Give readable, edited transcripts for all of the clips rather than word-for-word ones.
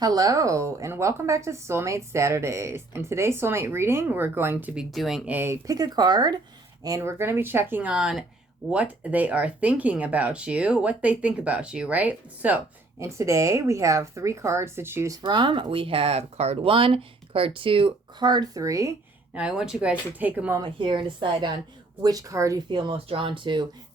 Hello, and welcome back to Soulmate Saturdays. In today's Soulmate reading, we're going to be doing a pick a card, and we're going to be checking on what they are thinking about you, what they think about you, right? So, and today we have 3 cards to choose from. We have card 1, card 2, card 3. Now, I want you guys to take a moment here and decide on which card you feel most drawn to.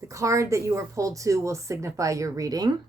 The card that you are pulled to will signify your reading.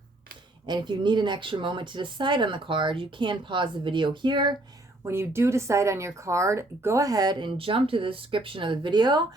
And if you need an extra moment to decide on the card, you can pause the video here. When you do decide on your card, go ahead and jump to the description of the video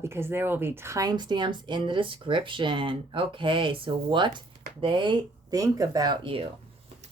because there will be timestamps in the description. Okay, so what they think about you.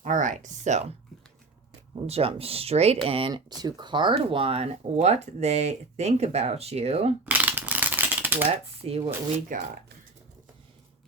All right, so we'll jump straight in to card 1, what they think about you. Let's see what we got.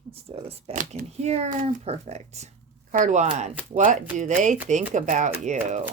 Let's throw this back in here. Perfect. Card 1. What do they think about you?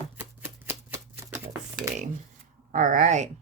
Let's see. All right.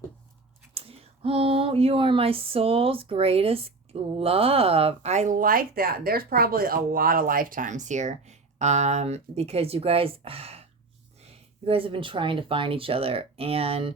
Oh, you are my soul's greatest love. I like that. There's probably a lot of lifetimes here because you guys have been trying to find each other, and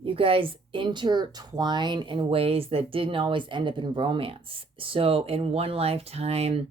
you guys intertwine in ways that didn't always end up in romance. So in one lifetime,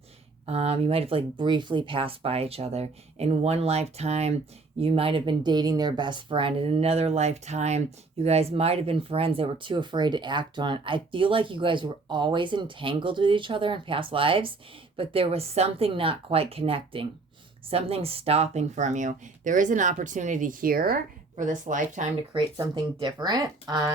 you might have briefly passed by each other. In one lifetime, you might have been dating their best friend. In another lifetime, you guys might have been friends that were too afraid to act on it. I feel like you guys were always entangled with each other in past lives, but there was something not quite connecting, something stopping from you. There is an opportunity here for this lifetime to create something different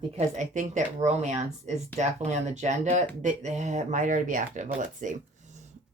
because I think that romance is definitely on the agenda. It might already be active, but let's see.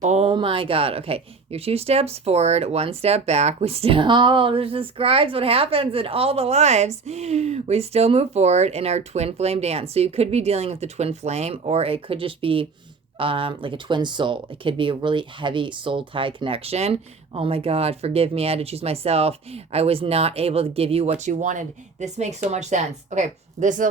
Oh my God. Okay. You're 2 steps forward, 1 step back. This describes what happens in all the lives. We still move forward in our twin flame dance. So you could be dealing with the twin flame, or it could just be like a twin soul. It could be a really heavy soul tie connection. Oh my God, forgive me. I had to choose myself. I was not able to give you what you wanted. This makes so much sense. Okay, this is a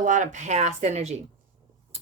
lot of past energy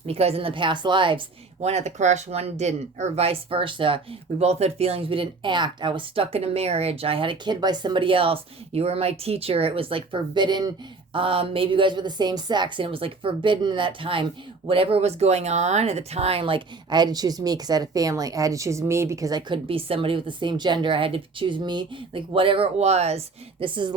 because in the past lives, one had the crush, one didn't, or vice versa. We both had feelings, we didn't act. I was stuck in a marriage. I had a kid by somebody else. You were my teacher. It was like forbidden. Maybe you guys were the same sex and it was like forbidden at that time. Whatever was going on at the time, like I had to choose me because I had a family. I had to choose me because I couldn't be somebody with the same gender. I had to choose me, like whatever it was. This is a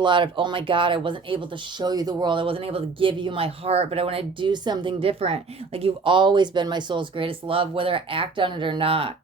lot of, oh my God, I wasn't able to show you the world. I wasn't able to give you my heart, but I want to do something different. Like you've always been my soul's greatest love, whether I act on it or not.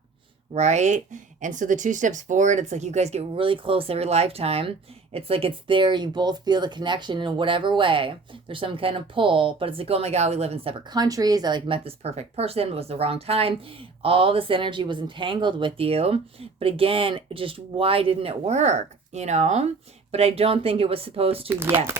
Right? And so the 2 steps forward, it's like you guys get really close every lifetime. It's like it's there. You both feel the connection in whatever way. There's some kind of pull, but it's like, oh my God, we live in separate countries. I met this perfect person. It was the wrong time. All this energy was entangled with you. But again, just why didn't it work? But I don't think it was supposed to yet.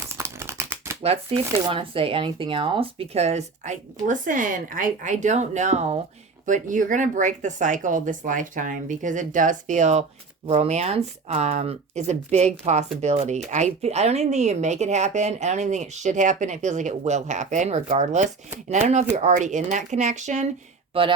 Let's see if they want to say anything else because I don't know. But you're going to break the cycle this lifetime because it does feel romance is a big possibility. I don't even think you can make it happen. I don't even think it should happen. It feels like it will happen regardless. And I don't know if you're already in that connection, but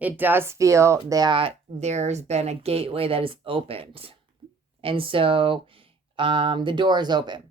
it does feel that there's been a gateway that is opened. And so the door is open.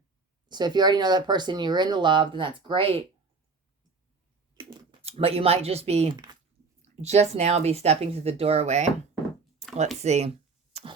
So if you already know that person, you're in the love, then that's great. But you might just now be stepping through the doorway. Let's see.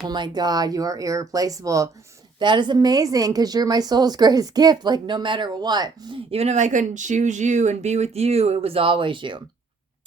Oh my God, you are irreplaceable. That is amazing because you're my soul's greatest gift. Like no matter what, even if I couldn't choose you and be with you, it was always you.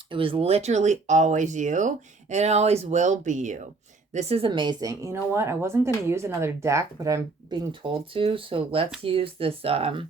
It was literally always you, and it always will be you. This is amazing. You know what? I wasn't going to use another deck, but I'm being told to. So let's use this. Yeah,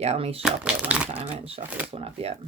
let me shuffle it one time. I didn't shuffle this one up yet.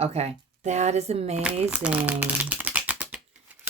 Okay. That is amazing.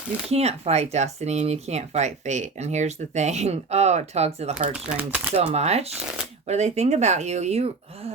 You can't fight destiny and you can't fight fate. And here's the thing. Oh, it tugs at the heartstrings so much. What do they think about you?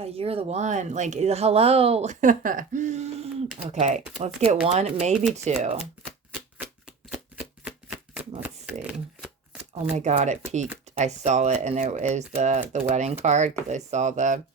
You're the one. Like, hello. Okay, let's get 1, maybe 2. Let's see. Oh my God, it peaked. I saw it, and there is the wedding card because I saw the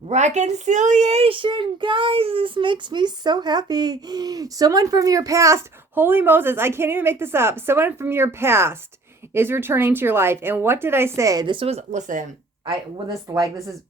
reconciliation. Guys, this makes me so happy. Someone from your past, holy Moses, I can't even make this up. Someone from your past is returning to your life. And what did I say? This was, listen, this is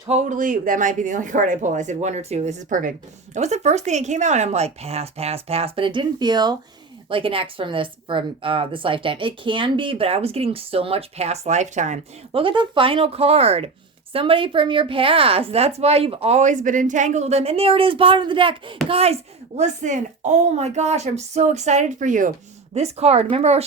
totally, that might be the only card I pull. I said 1 or 2. This is perfect. It was the first thing that came out, and I'm like, pass, pass, pass. But it didn't feel like an X from this lifetime. It can be, but I was getting so much past lifetime. Look at the final card. Somebody from your past. That's why you've always been entangled with them. And there it is, bottom of the deck. Guys, listen. Oh my gosh, I'm so excited for you. This card, remember I was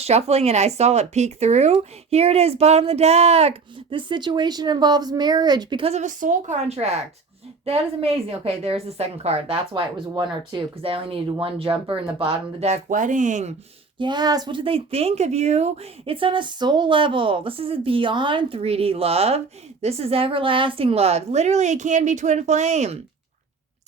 shuffling and I saw it peek through? Here it is, bottom of the deck. This situation involves marriage because of a soul contract. That is amazing. Okay, there's the second card. That's why it was 1 or 2, because I only needed 1 jumper in the bottom of the deck. Wedding. Yes, what do they think of you? It's on a soul level. This is beyond 3D love. This is everlasting love. Literally, it can be twin flame.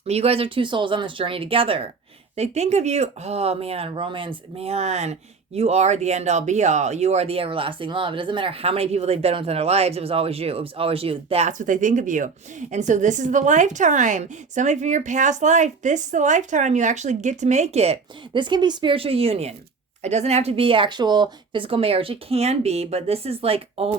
You guys are 2 souls on this journey together. They think of you, oh man, romance, man, you are the end all be all. You are the everlasting love. It doesn't matter how many people they've been with in their lives. It was always you. It was always you. That's what they think of you. And so this is the lifetime. Somebody from your past life, this is the lifetime you actually get to make it. This can be spiritual union. It doesn't have to be actual physical marriage. It can be, but this is like, oh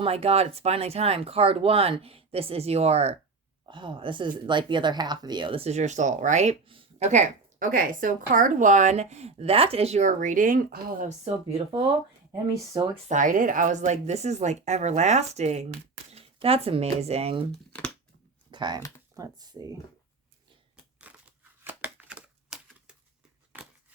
my God, it's finally time. Card 1. This is this is like the other half of you. This is your soul, right? Okay, so card 1, that is your reading. Oh, that was so beautiful. It had me so excited. I was like, this is like everlasting. That's amazing. Okay, let's see.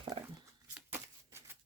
Okay.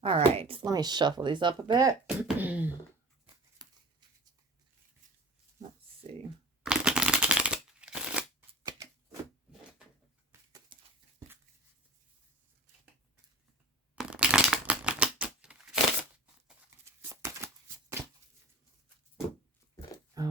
All right, let me shuffle these up a bit. Let's see.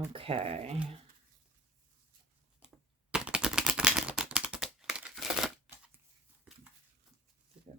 Okay.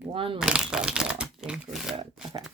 One more shuffle. I think we're good. Okay.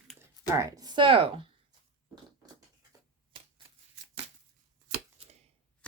All right. So,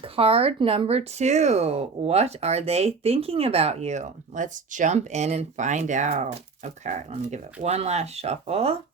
card number 2. What are they thinking about you? Let's jump in and find out. Okay. Let me give it one last shuffle.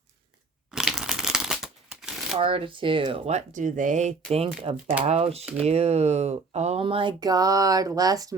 Card 2. What do they think about you? Oh my God. Let's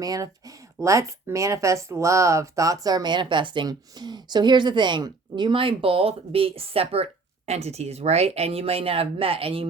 manifest love. Thoughts are manifesting. So here's the thing. You might both be separate entities, right? And you may not have met, and you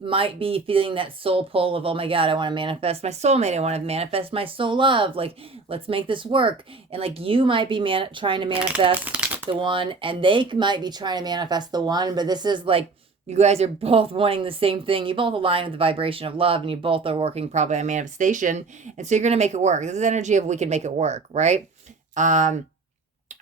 might be feeling that soul pull of, oh my God, I want to manifest my soulmate. I want to manifest my soul love. Like, let's make this work. And like, you might be trying to manifest the one, and they might be trying to manifest the one, but this is like, you guys are both wanting the same thing. You both align with the vibration of love, and you both are working probably on manifestation. And so you're going to make it work. This is energy of we can make it work, right? I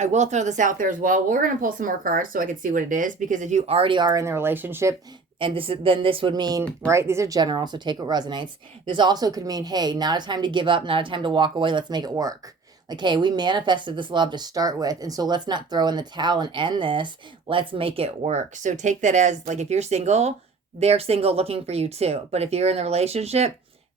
will throw this out there as well. We're going to pull some more cards so I can see what it is, because if you already are in the relationship, and then this would mean, right? These are general, so take what resonates. This also could mean, hey, not a time to give up, not a time to walk away. Let's make it work. Like, hey, we manifested this love to start with, and so let's not throw in the towel and end this. Let's make it work. So take that as, like, if you're single, they're single looking for you too. But if you're in the relationship,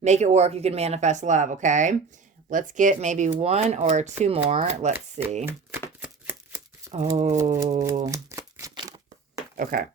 make it work. You can manifest love, okay? Let's get maybe 1 or 2 more. Let's see. Oh, okay.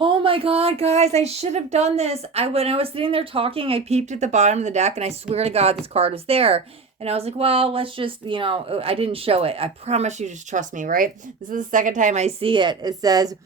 Oh my God, guys, I should have done this. When I was sitting there talking, I peeped at the bottom of the deck, and I swear to God, this card was there. And I was like, well, let's just, I didn't show it. I promise you, just trust me, right? This is the second time I see it. It says,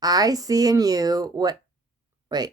I see in you what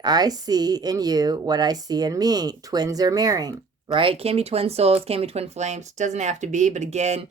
I see in me. Twins are marrying, right? Can be twin souls, can be twin flames. Doesn't have to be, but again,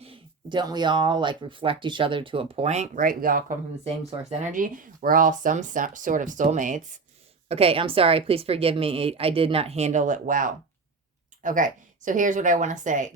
don't we all like reflect each other to a point, right? We all come from the same source energy. We're all some sort of soulmates. Okay, I'm sorry. Please forgive me. I did not handle it well. Okay, so here's what I want to say.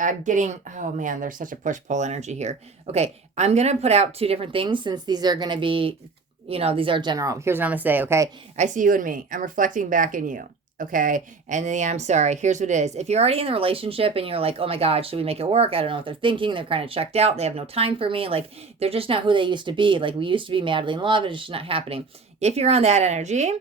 I'm getting, oh man, there's such a push-pull energy here. Okay, I'm going to put out 2 different things, since these are going to be, these are general. Here's what I'm going to say, okay? I see you and me. I'm reflecting back in you, okay? And then I'm sorry. Here's what it is. If you're already in the relationship and you're like, oh my God, should we make it work? I don't know what they're thinking. They're kind of checked out. They have no time for me. Like, they're just not who they used to be. Like, we used to be madly in love, and it's just not happening. If you're on that energy,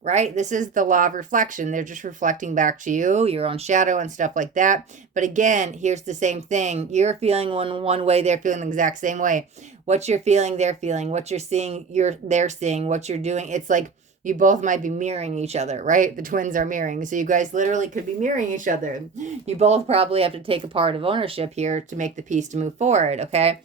right? This is the law of reflection. They're just reflecting back to you, your own shadow and stuff like that. But again, here's the same thing. You're feeling one way, they're feeling the exact same way. What you're feeling, they're feeling. What you're seeing, they're seeing. What you're doing, it's like you both might be mirroring each other, right? The twins are mirroring. So you guys literally could be mirroring each other. You both probably have to take a part of ownership here to make the peace to move forward, okay?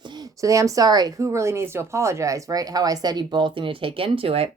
So the I'm sorry, who really needs to apologize, right? How I said you both need to take into it.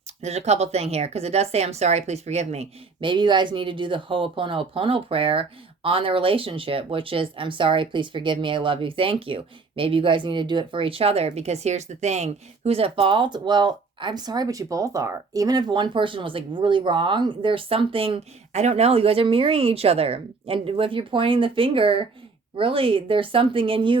There's a couple things here because it does say, I'm sorry, please forgive me. Maybe you guys need to do the Ho'oponopono prayer on the relationship, which is, I'm sorry, please forgive me, I love you, thank you. Maybe you guys need to do it for each other because here's the thing. Who's at fault? Well, I'm sorry, but you both are. Even if one person was like really wrong, there's something, I don't know, you guys are mirroring each other. And if you're pointing the finger, really there's something in you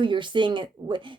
you're seeing it,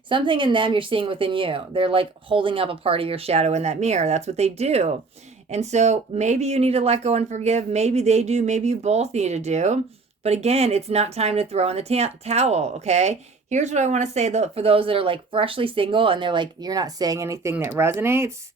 something in them you're seeing within you. They're like holding up a part of your shadow in that mirror. That's what they do. And so maybe you need to let go and forgive. Maybe they do. Maybe you both need to do. But again, it's not time to throw in the towel. Okay, here's what I want to say though, for those that are like freshly single and they're like, you're not saying anything that resonates.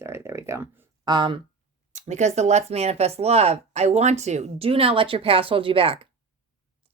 Sorry, there we go. Because the let's manifest love, I want to do not let your past hold you back.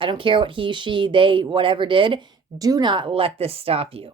I don't care what he, she, they, whatever did. Do not let this stop you.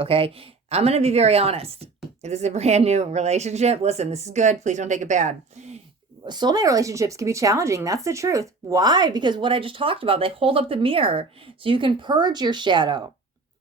Okay? I'm going to be very honest. If this is a brand new relationship, listen, this is good. Please don't take it bad. Soulmate relationships can be challenging. That's the truth. Why? Because what I just talked about, they hold up the mirror so you can purge your shadow.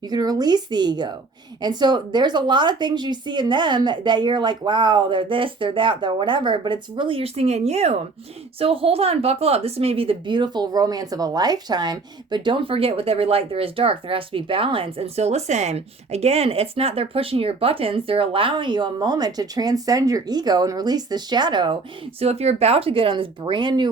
You can release the ego. And so there's a lot of things you see in them that you're like, wow, they're this, they're that, they're whatever, but it's really you're seeing it in you. So hold on, buckle up. This may be the beautiful romance of a lifetime, but don't forget with every light there is dark. There has to be balance. And so listen, again, it's not they're pushing your buttons. They're allowing you a moment to transcend your ego and release the shadow. So if you're about to get on this brand new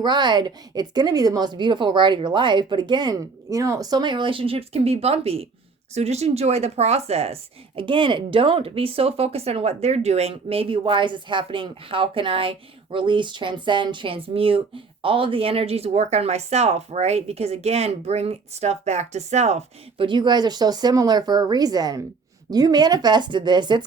ride, it's going to be the most beautiful ride of your life. But again, soulmate relationships can be bumpy. So just enjoy the process. Again, don't be so focused on what they're doing. Maybe why is this happening? How can I release, transcend, transmute all of the energies, work on myself, right? Because again, bring stuff back to self. But you guys are so similar for a reason. You manifested this. It's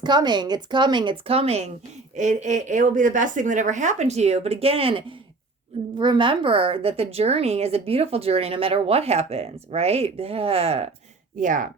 coming. It's coming. It's coming. It will be the best thing that ever happened to you. But again, remember that the journey is a beautiful journey no matter what happens, right? Yeah.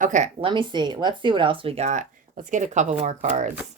Okay, let me see. Let's see what else we got. Let's get a couple more cards.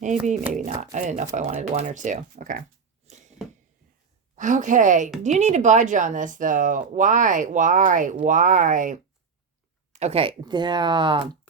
Maybe, maybe not. I didn't know if I wanted one or two. Okay. Okay. Do you need to budge on this, though? Why? Okay.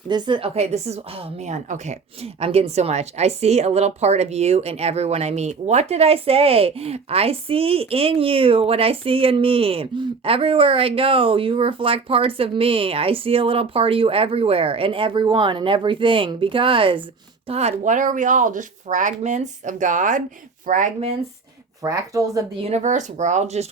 This is, oh man. Okay. I'm getting so much. I see a little part of you in everyone I meet. What did I say? I see in you what I see in me. Everywhere I go, you reflect parts of me. I see a little part of you everywhere and everyone and everything because God, what are we all? Just fragments of God? Fragments, fractals of the universe. We're all just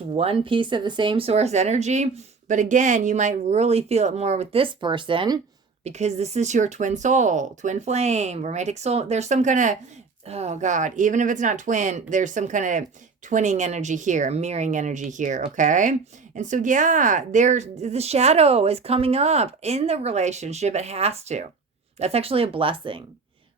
one piece of the same source energy. But again, you might really feel it more with this person because this is your twin soul, twin flame, romantic soul. There's some kind of, oh God, even if it's not twin, there's some kind of twinning energy here, mirroring energy here, okay? And so, yeah, there's the shadow is coming up in the relationship. It has to. That's actually a blessing,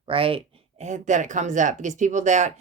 right? That it comes up because people that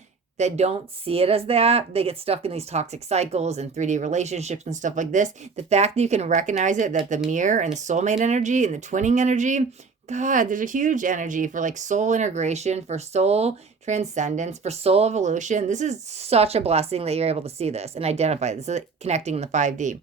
don't see it as that, they get stuck in these toxic cycles and 3D relationships and stuff like this. The fact that you can recognize it, that the mirror and the soulmate energy and the twinning energy, God, there's a huge energy for like soul integration, for soul transcendence, for soul evolution. This is such a blessing that you're able to see this and identify this. This is connecting the 5D.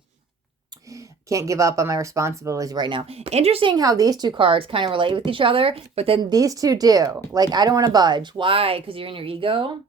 Can't give up on my responsibilities right now. Interesting how these two cards kind of relate with each other, but then these two do. Like, I don't want to budge. Why? Because you're in your ego?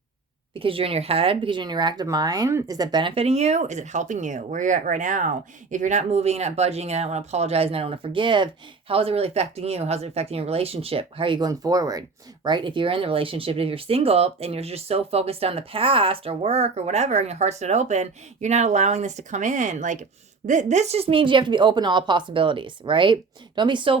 Because you're in your head, because you're in your active mind? Is that benefiting you? Is it helping you? Where you're at right now? If you're not moving, not budging, and I don't want to apologize and I don't want to forgive, how is it really affecting you? How's it affecting your relationship? How are you going forward, right? If you're in the relationship, if you're single and you're just so focused on the past or work or whatever, and your heart's not open, you're not allowing this to come in. Like, this just means you have to be open to all possibilities, right? Don't be so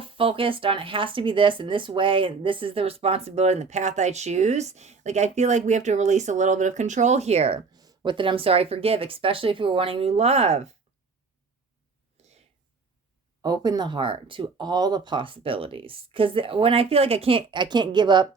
focused on it has to be this and this way, and this is the responsibility and the path I choose. Like, I feel like we have to release a little bit of control here with it. I'm sorry, forgive, especially if we're wanting new love. open the heart to all the possibilities. Because when I feel like I can't give up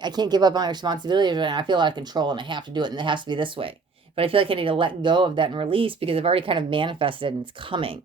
on my responsibilities, and I feel out of control and I have to do it and it has to be this way. But I feel like I need to let go of that and release because I've already kind of manifested and it's coming.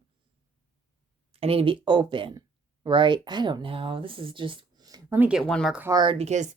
I need to be open, right? I don't know. This is just, let me get one more card because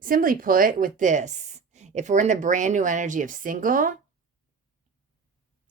simply put with this, if we're in the brand new energy of single,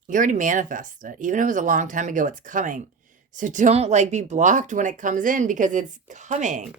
you already manifested it. Even if it was a long time ago, it's coming. So don't like be blocked when it comes in because it's coming.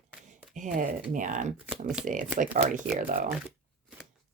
Man, let me see. It's like already here though.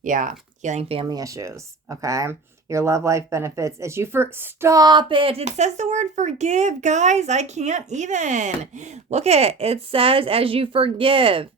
Yeah, healing family issues. Okay. Your love life benefits as you stop it. It says the word forgive, guys. I can't even. Look at it says as you forgive.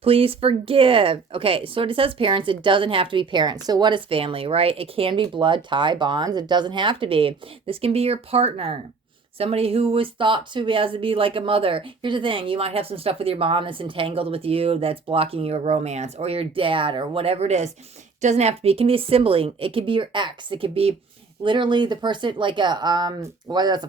Please forgive. Okay, so it says parents. It doesn't have to be parents. So what is family, right? It can be blood tie bonds. It doesn't have to be. This can be your partner. Somebody who was thought to be as to be like a mother. Here's the thing. You might have some stuff with your mom that's entangled with you that's blocking your romance, or your dad, or whatever it is. It doesn't have to be. It can be a sibling. It could be your ex. It could be literally the person, like whether that's a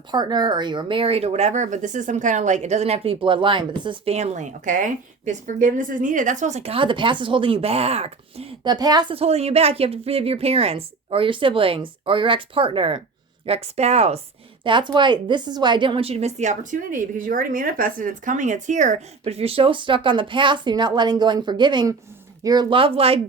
partner or you were married or whatever, but this is some kind of like, it doesn't have to be bloodline, but this is family, okay? Because forgiveness is needed. That's why I was like, God, the past is holding you back. The past is holding you back. You have to forgive your parents or your siblings or your ex-partner, your ex-spouse. That's why, this is why I didn't want you to miss the opportunity, because you already manifested, it's coming, it's here. But if you're so stuck on the past and you're not letting go and forgiving, your love life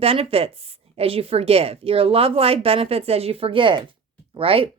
benefits as you forgive. Your love life benefits as you forgive. Right?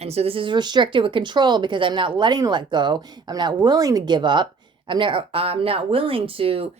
And so this is restricted with control because I'm not let go. I'm not willing to give up. I'm not willing to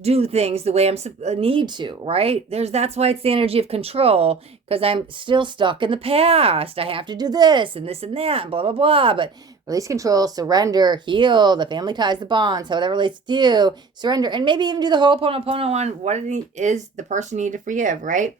do things the way I need to, right? That's why it's the energy of control, because I'm still stuck in the past. I have to do this and that and blah, blah, blah. But release control, surrender, heal, the family ties, the bonds, how that relates to you, surrender, and maybe even do the Ho'oponopono on what it is the person you need to forgive, right?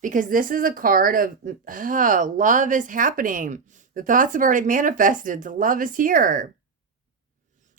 Because this is a card of love is happening. The thoughts have already manifested. The love is here.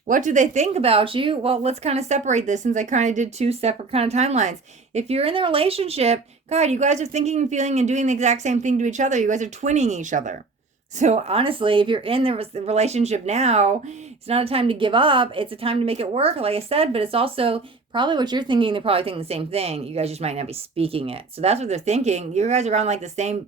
What do they think about you? Well, let's kind of separate this, since I kind of did two separate kind of timelines. If you're in the relationship, God, you guys are thinking and feeling and doing the exact same thing to each other. You guys are twinning each other. So honestly, if you're in the relationship now, it's not a time to give up. It's a time to make it work, like I said, but it's also probably what you're thinking. They're probably thinking the same thing. You guys just might not be speaking it. So that's what they're thinking. You guys are on like the same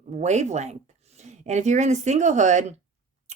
wavelength. And if you're in the singlehood,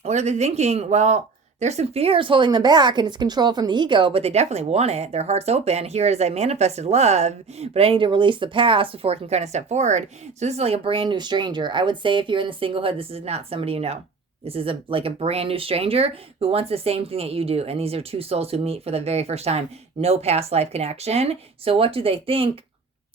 what are they thinking? Well, there's some fears holding them back, and it's control from the ego, but they definitely want it. Their heart's open. Here it is, I manifested love, but I need to release the past before I can kind of step forward. So this is like a brand new stranger. I would say if you're in the singlehood, this is not somebody you know. This is like a brand new stranger who wants the same thing that you do. And these are two souls who meet for the very first time. No past life connection. So what do they think?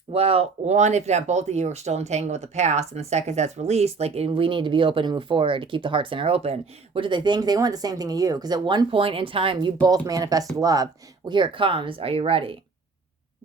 Well, one, if not both of you are still entangled with the past, and the second that's released, like, and we need to be open and move forward to keep the heart center open. What do they think? They want the same thing as you, because at one point in time, you both manifested love. Well, here it comes. Are you ready?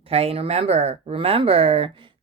Okay, and remember,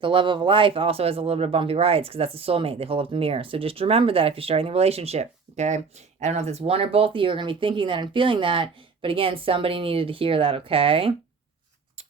the love of life also has a little bit of bumpy rides, because that's a soulmate. They hold up the mirror. So just remember that if you're starting the relationship, okay? I don't know if it's one or both of you are going to be thinking that and feeling that, but again, somebody needed to hear that, okay?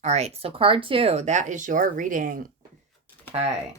All right, so card 2, that is your reading. Okay.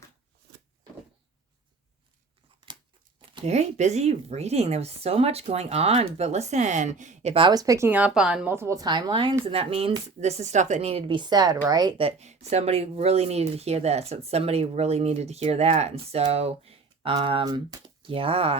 Very busy reading. There was so much going on. But listen, if I was picking up on multiple timelines, and that means this is stuff that needed to be said, right? That somebody really needed to hear this. That somebody really needed to hear that. And so, yeah.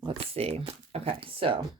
Let's see. Okay, so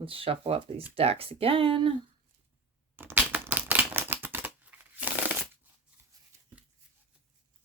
let's shuffle up these decks again.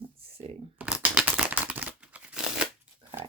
Let's see. Okay.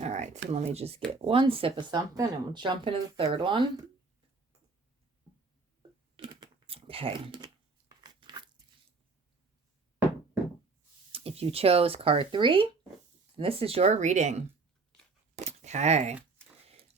All right, so let me just get one sip of something and we'll jump into the third one. Okay. If you chose card 3, this is your reading. Okay.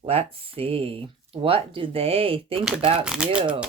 Let's see. What do they think about you?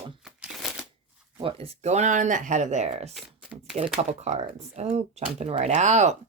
What is going on in that head of theirs? Let's get a couple cards. Oh, jumping right out.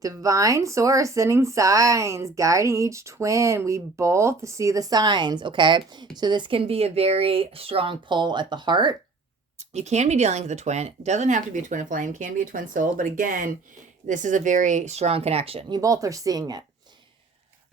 Divine source sending signs, guiding each twin. We both see the signs, okay? So this can be a very strong pull at the heart. You can be dealing with a twin. It doesn't have to be a twin flame. It can be a twin soul. But again, this is a very strong connection. You both are seeing it.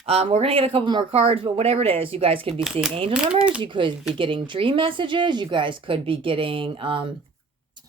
We're going to get a couple more cards, but whatever it is, you guys could be seeing angel numbers. You could be getting dream messages. You guys could be getting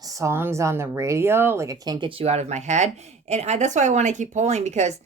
songs on the radio, like I Can't Get You Out of My Head. And that's why I want to keep pulling, because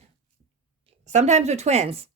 sometimes with twins,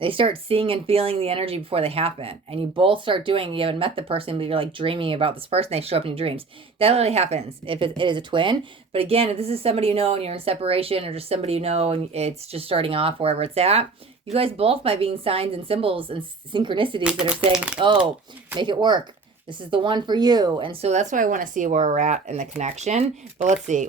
they start seeing and feeling the energy before they happen. And you both start doing, you haven't met the person, but you're like dreaming about this person. They show up in your dreams. That really happens if it is a twin. But again, if this is somebody you know and you're in separation, or just somebody you know and it's just starting off wherever it's at, you guys both might be in signs and symbols and synchronicities that are saying, oh, make it work. This is the one for you. And so that's why I want to see where we're at in the connection. But let's see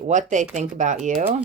what they think about you.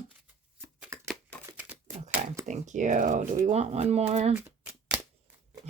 Okay, thank you. Do we want one more?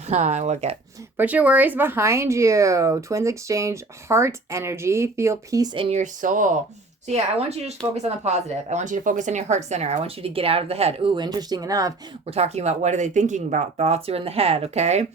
Look at. Put your worries behind you. Twins exchange heart energy. Feel peace in your soul. So yeah, I want you to just focus on the positive. I want you to focus on your heart center. I want you to get out of the head. Ooh, interesting enough, we're talking about what are they thinking about. Thoughts are in the head, okay?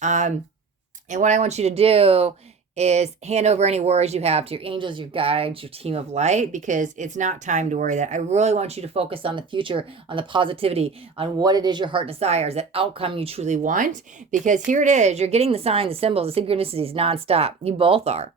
And what I want you to do is hand over any worries you have to your angels, your guides, your team of light, because it's not time to worry. That I really want you to focus on the future, on the positivity, on what it is your heart desires, that outcome you truly want, because here it is. You're getting the signs, the symbols, the synchronicities nonstop. You both are.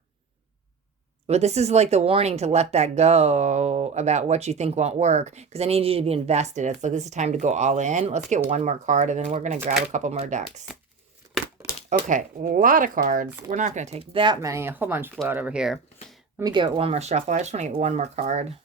But this is like the warning to let that go about what you think won't work, because I need you to be invested. It's like this is time to go all in. Let's get one more card, and then we're going to grab a couple more decks. Okay, a lot of cards. We're not going to take that many. A whole bunch flew out over here. Let me give it one more shuffle. I just want to get one more card.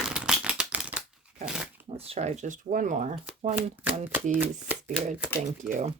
Okay, let's try just one more. One, please, Spirit. Thank you.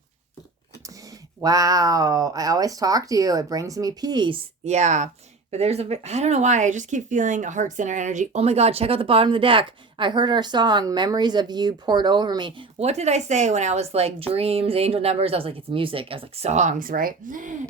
Wow, I always talk to you. It brings me peace. Yeah. But there's I don't know why, I just keep feeling a heart center energy. Oh my God, check out the bottom of the deck. I heard our song, Memories of You Poured Over Me. What did I say when I was like dreams, angel numbers? I was like, it's music. I was like, songs, right?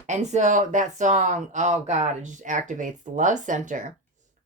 And so that song, oh God, it just activates the love center.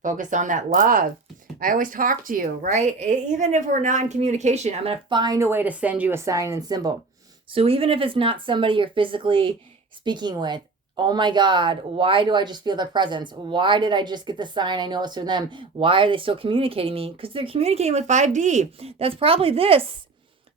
Focus on that love. I always talk to you, right? Even if we're not in communication, I'm going to find a way to send you a sign and symbol. So even if it's not somebody you're physically speaking with, oh my God, why do I just feel their presence? Why did I just get the sign? I know it's from them. Why are they still communicating me? Because they're communicating with 5D. That's probably this.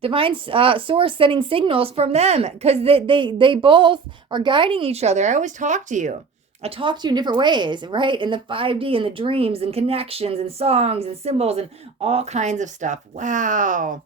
Divine source sending signals from them, because they both are guiding each other. I always talk to you. I talk to you in different ways, right? In the 5D, and the dreams and connections and songs and symbols and all kinds of stuff. Wow.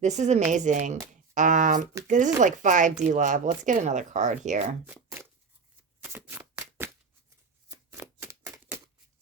This is amazing. This is like 5D love. Let's get another card here.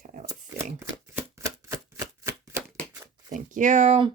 Okay, let's see. Thank you.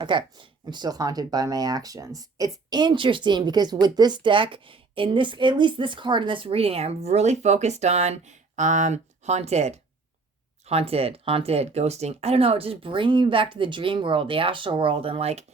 Okay, I'm still haunted by my actions. It's interesting because with this deck, in this, at least this card in this reading, I'm really focused on haunted, ghosting. I don't know, just bringing you back to the dream world, the astral world, and like,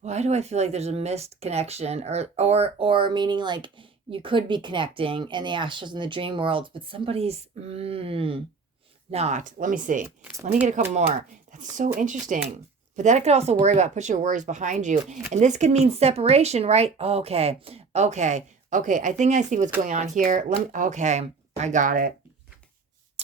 why do I feel like there's a missed connection, or meaning like you could be connecting in the astrals and the dream worlds, but somebody's not. Let me see. Let me get a couple more. That's so interesting. But that I could also worry about. Put your worries behind you. And this could mean separation, right? Okay. I think I see what's going on here. Okay. I got it.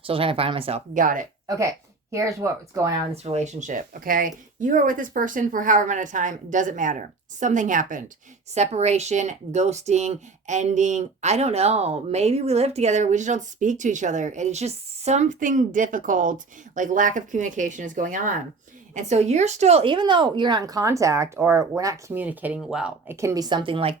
Still trying to find myself. Got it. Okay. Here's what's going on in this relationship, okay? You are with this person for however amount of time. It doesn't matter. Something happened. Separation, ghosting, ending. I don't know. Maybe we live together. We just don't speak to each other. And it's just something difficult, like lack of communication is going on. And so you're still, even though you're not in contact or we're not communicating well, it can be something like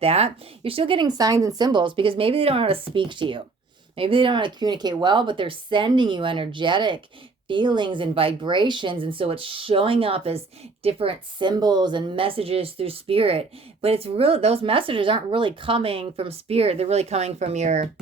that. You're still getting signs and symbols because maybe they don't know how to speak to you. Maybe they don't know how to communicate well, but they're sending you energetic feelings and vibrations, and so it's showing up as different symbols and messages through spirit. But it's real, those messages aren't really coming from spirit. They're really coming from your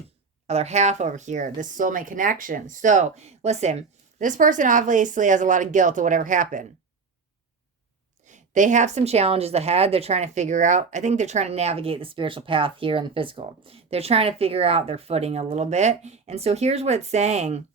other half over here, this soulmate connection. So listen, this person obviously has a lot of guilt of whatever happened. They have some challenges ahead. They're trying to figure out, I think they're trying to navigate the spiritual path here in the physical. They're trying to figure out their footing a little bit. And so here's what it's saying.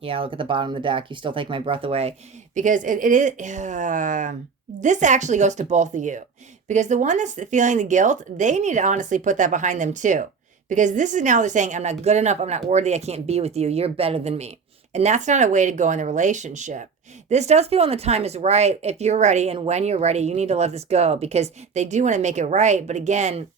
Yeah, look at the bottom of the deck. You still take my breath away. Because it is, this actually goes to both of you. Because the one that's feeling the guilt, they need to honestly put that behind them too. Because this is now they're saying, I'm not good enough, I'm not worthy, I can't be with you, you're better than me. And that's not a way to go in the relationship. This does feel when the time is right. If you're ready and when you're ready, you need to let this go because they do want to make it right. But again,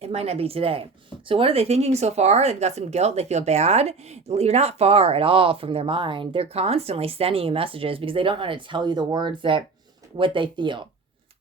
it might not be today. So what are they thinking so far? They've got some guilt. They feel bad. You're not far at all from their mind. They're constantly sending you messages because they don't want to tell you the words that what they feel.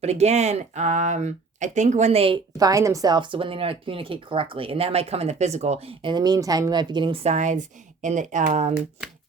But again, I think when they find themselves, so when they know how to communicate correctly, and that might come in the physical. In the meantime, you might be getting signs in the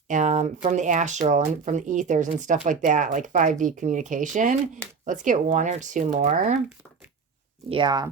from the astral and from the ethers and stuff like that, like 5D communication. Let's get one or two more. Yeah.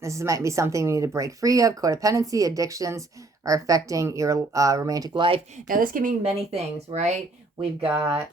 This might be something you need to break free of. Codependency, addictions are affecting your romantic life. Now, this can mean many things, right? We've got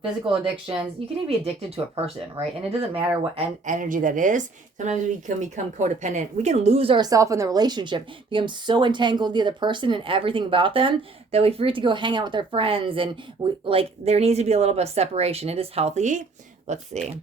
physical addictions. You can even be addicted to a person, right? And it doesn't matter what energy that is. Sometimes we can become codependent. We can lose ourselves in the relationship, become so entangled with the other person and everything about them that we forget to go hang out with our friends. And we like there needs to be a little bit of separation. It is healthy. Let's see.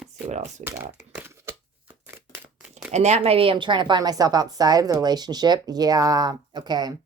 Let's see what else we got. And that maybe I'm trying to find myself outside of the relationship. Yeah. Okay.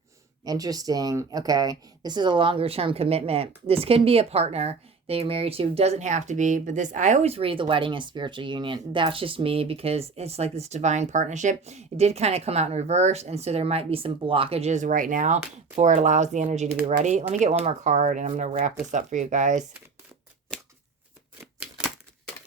Interesting. Okay. This is a longer term commitment. This can be a partner that you're married to. Doesn't have to be, but this, I always read the wedding as spiritual union. That's just me because it's like this divine partnership. It did kind of come out in reverse. And so there might be some blockages right now before it allows the energy to be ready. Let me get one more card and I'm going to wrap this up for you guys.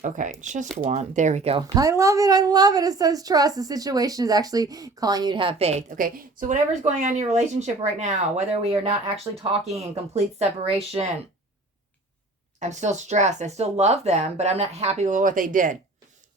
Okay, just one. There we go. I love it. I love it. It says trust. The situation is actually calling you to have faith. Okay, so whatever's going on in your relationship right now, whether we are not actually talking in complete separation, I'm still stressed. I still love them, but I'm not happy with what they did.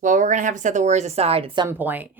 Well, we're going to have to set the worries aside at some point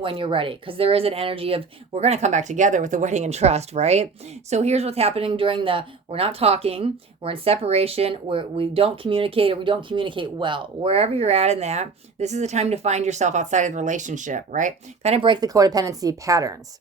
when you're ready, because there is an energy of we're going to come back together with the wedding and trust, right? So here's what's happening during we're not talking, we're in separation, we don't communicate or we don't communicate well. Wherever you're at in that, this is a time to find yourself outside of the relationship, right? Kind of break the codependency patterns,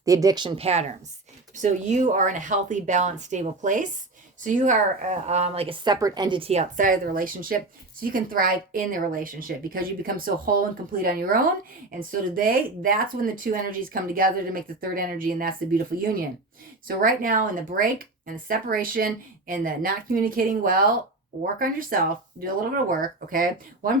the addiction patterns. So you are in a healthy, balanced, stable place. So you are like a separate entity outside of the relationship. So you can thrive in the relationship because you become so whole and complete on your own. And so do they. That's when the two energies come together to make the third energy. And that's the beautiful union. So right now in the break and the separation and the not communicating well, work on yourself. Do a little bit of work, okay? One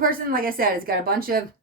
person, like I said, has got a bunch of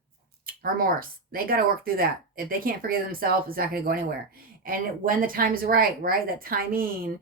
remorse. They got to work through that. If they can't forgive themselves, it's not going to go anywhere. And when the time is right, that timing,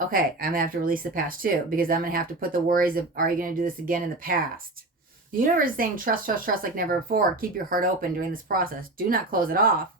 okay, I'm going to have to release the past too, because I'm going to have to put the worries of, are you going to do this again in the past? The universe is saying, trust, trust, trust like never before. Keep your heart open during this process. Do not close it off.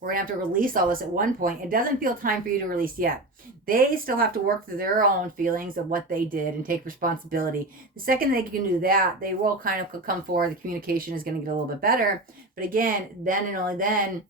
We're going to have to release all this at one point. It doesn't feel time for you to release yet. They still have to work through their own feelings of what they did and take responsibility. The second they can do that, they will kind of come forward. The communication is going to get a little bit better. But again, then and only then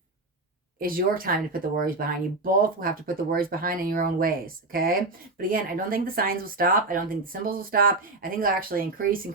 is your time to put the worries behind. You both will have to put the worries behind in your own ways, okay? But again, I don't think the signs will stop. I don't think the symbols will stop. I think they'll actually increase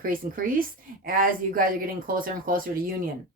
as you guys are getting closer and closer to union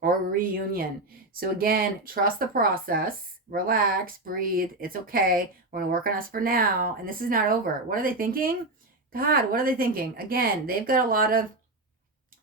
or reunion. So again, trust the process. Relax, breathe. It's okay. We're going to work on us for now. And this is not over. What are they thinking? God, what are they thinking? Again, they've got a lot of,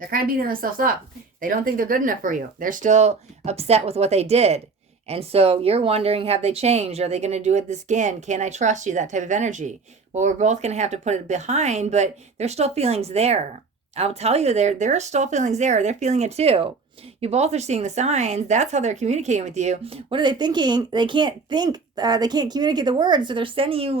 they're kind of beating themselves up. They don't think they're good enough for you. They're still upset with what they did. And so you're wondering, have they changed? Are they going to do it this again? Can I trust you? That type of energy. Well, we're both going to have to put it behind, but there's still feelings there. I'll tell you, there are still feelings there. They're feeling it too. You both are seeing the signs. That's how they're communicating with you. What are they thinking? They can't think. They can't communicate the words. So they're sending you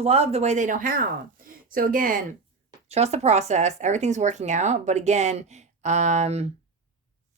love the way they know how. So again, trust the process. Everything's working out. But again,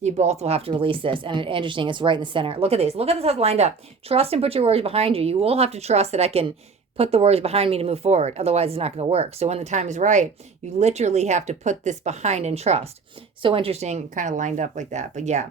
you both will have to release this. And interesting, it's right in the center. Look at this. Look at this how it's lined up. Trust and put your worries behind you. You will have to trust that I can put the worries behind me to move forward. Otherwise, it's not going to work. So when the time is right, you literally have to put this behind and trust. So interesting, kind of lined up like that. But yeah,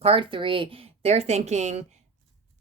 card 3, they're thinking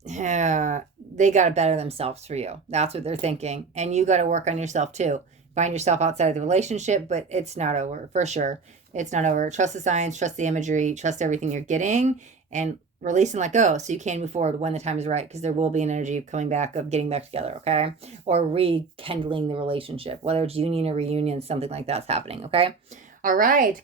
they got to better themselves for you. That's what they're thinking. And you got to work on yourself too. Find yourself outside of the relationship, but it's not over for sure. It's not over. Trust the signs, trust the imagery, trust everything you're getting, and release and let go so you can move forward when the time is right, because there will be an energy of coming back, of getting back together, okay? Or rekindling the relationship, whether it's union or reunion, something like that's happening, okay? All right,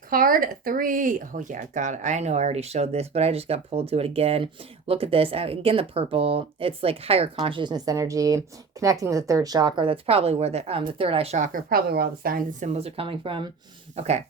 card 3. Oh, yeah, got it. I know I already showed this, but I just got pulled to it again. Look at this. Again, the purple. It's like higher consciousness energy, connecting with the third chakra. That's probably where the third eye chakra, probably where all the signs and symbols are coming from. Okay.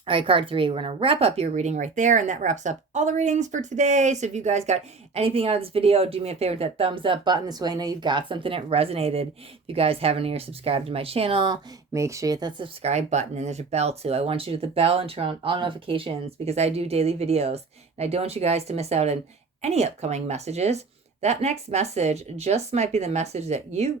All right, card 3, we're going to wrap up your reading right there, and that wraps up all the readings for today. So if you guys got anything out of this video, do me a favor, that thumbs up button. This way I know you've got something that resonated. If you guys haven't yet subscribed to my channel, make sure you hit that subscribe button, and there's a bell too. I want you to hit the bell and turn on all notifications, because I do daily videos, and I don't want you guys to miss out on any upcoming messages. That next message just might be the message that you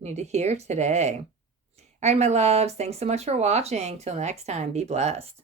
need to hear today. All right, my loves, thanks so much for watching. Till next time, be blessed.